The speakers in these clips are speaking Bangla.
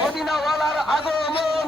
মদিনাওয়ালার আগমন,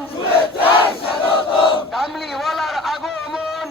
কামলিওয়ালার আগমন,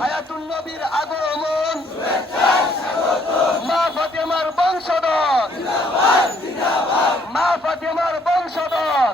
হায়াতুন নবীর আগমন, মা ফাতেমার বংশধর, মা ফাতেমার বংশধর,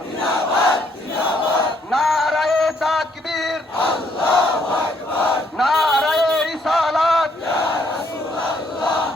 নারায়ে তাকবীর, নারায়ে রিসালাত,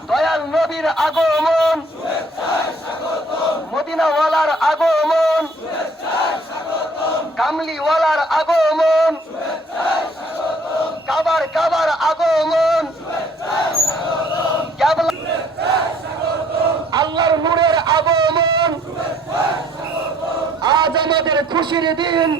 দয়াল নবীর আগমন, মদিনাওয়ালার আগমন, কামলিওয়ালার আগমন, কাবার কাবার আগমন, আল্লাহর নূরের আগমন। আজ আমাদের খুশির দিন,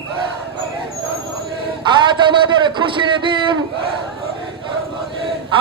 আজ আমাদের খুশির দিন,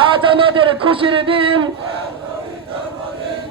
আজ আমাদের খুশির দিন।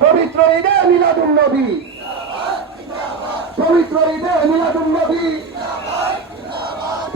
পবিত্র ঈদে মিলাদুন নবী, পবিত্র ঈদে মিলাদুন নবী,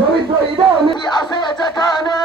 পবিত্র ঈদে নবী আছে যেখানে,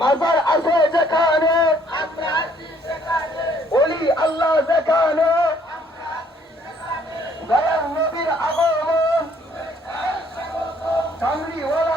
মাজার আছে যেখানে, ওলি আল্লাহ যেখানে, দয়াল নবীর আগমন, কামলিওয়ালা